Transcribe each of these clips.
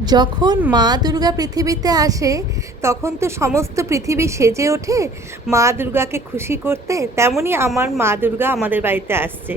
যখন মা দুর্গা পৃথিবীতে আসে তখন তো সমস্ত পৃথিবী সেজে ওঠে মা দুর্গাকে খুশি করতে। তেমনই আমার মা দুর্গা আমাদের বাড়িতে আসছে।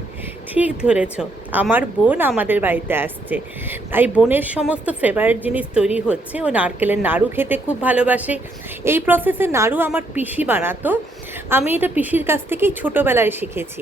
ঠিক ধরেছ, আমার বোন আমাদের বাড়িতে আসছে। তাই বোনের সমস্ত ফেভারিট জিনিস তৈরি হচ্ছে। ও নারকেলের নাড়ু খেতে খুব ভালোবাসে। এই প্রসেসে নাড়ু আমার পিসি বানাতো। আমি এটা পিসির কাছ থেকেই ছোটোবেলায় শিখেছি।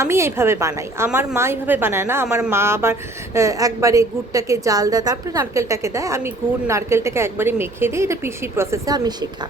আমি এইভাবে বানাই, আমার মা এইভাবে বানায় না। আমার মা আবার একবারে গুড়টাকে জাল দেয়, তারপরে নারকেলটাকে দেয়। আমি গুড় নারকেলটাকে একবারে মেখে দিই। এটা পিসির প্রসেসে আমি শেখা।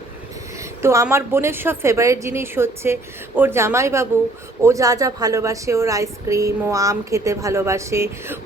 তো আমার বোনের সব ফেভারিট জিনিস হচ্ছে ওর জামাইবাবু। ও যা যা ভালোবাসে, ওর আইসক্রিম, ও আম খেতে ভালোবাসে,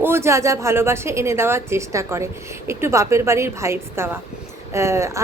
ও যা যা ভালোবাসে এনে দেওয়ার চেষ্টা করে, একটু বাপের বাড়ির ভাইবস দেওয়া।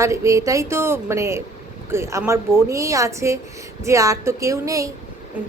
আর এটাই তো মানে আমার বোনই আছে, যে আর তো কেউ নেই।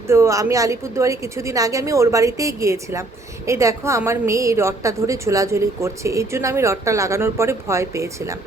তো আমি আলিপুরদুয়ারে কিছুদিন আগে আমি ওর বাড়িতেই গিয়েছিলাম। এই দেখো আমার মেয়ে এই রডটা ধরে ঝোলাঝুলি করছে, এই জন্য আমি রডটা লাগানোর পরে ভয় পেয়েছিলাম।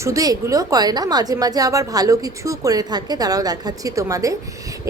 শুধু এগুলোও করে না, মাঝে মাঝে আবার ভালো কিছু করে থাকে। দাঁড়াও দেখাচ্ছি তোমাদের।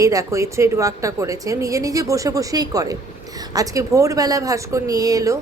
এই দেখো এই থ্রেড ওয়ার্কটা করেছে, নিজে নিজে বসে বসেই করে। আজকে ভোরবেলা ভাস্কর নিয়ে এলো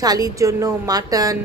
শালির জন্য মাটন।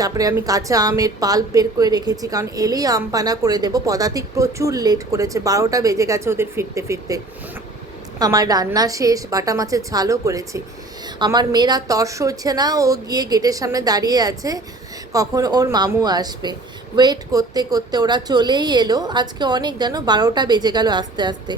তারপরে আমি কাঁচা আমের পাল্প বের করে রেখেছি, কারণ এলেই আম পানা করে দেবো। পদাতিক প্রচুর লেট করেছে, 12টা বেজে গেছে ওদের ফিরতে ফিরতে। আমার রান্না শেষ, বাটা মাছের ঝালও করেছি। আমার মেয়েরা তর সরছে না, ও গিয়ে গেটের সামনে দাঁড়িয়ে আছে কখন ওর মামু আসবে। ওয়েট করতে করতে ওরা চলেই এলো। আজকে অনেক, জানো, 12টা বেজে গেল আস্তে আস্তে।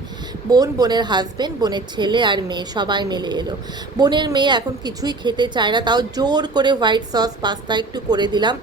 বোন, বোনের হাজব্যান্ড, বোনের ছেলে আর মেয়ে সবাই মিলে এলো। বোনের মেয়ে এখন কিছুই খেতে চায় না, তাও জোর করে হোয়াইট সস পাস্তা একটু করে দিলাম।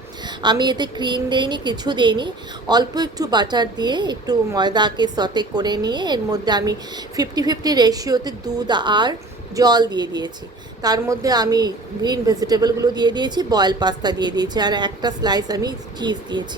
আমি এতে ক্রিম দেইনি, কিছু দেইনি। অল্প একটু বাটার দিয়ে একটু ময়দাকে সতে করে নিয়ে এর মধ্যে আমি 50-50 রেশিওতে দুধ আর জল দিয়ে দিয়েছি। তার মধ্যে আমি গ্রিন ভেজিটেবলগুলো দিয়ে দিয়েছি, বয়েল পাস্তা দিয়ে দিয়েছি, আর একটা স্লাইস আমি চিজ দিয়েছি।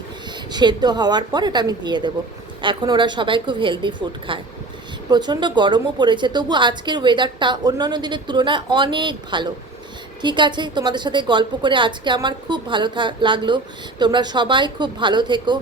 সেদ্ধ হওয়ার পর এটা আমি দিয়ে দেবো। এখন ওরা সবাই খুব হেলদি ফুড খায়। প্রচণ্ড গরমও পড়েছে, তবু আজকের ওয়েদারটা অন্যান্য দিনের তুলনায় অনেক ভালো। ঠিক আছে, তোমাদের সাথে গল্প করে আজকে আমার খুব ভালো লাগলো। তোমরা সবাই খুব ভালো থেকো।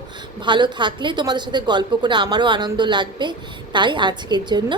ভালো থাকলে তোমাদের সাথে গল্প করে আমারও আনন্দ লাগবে। তাই আজকের জন্য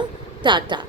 টাটা।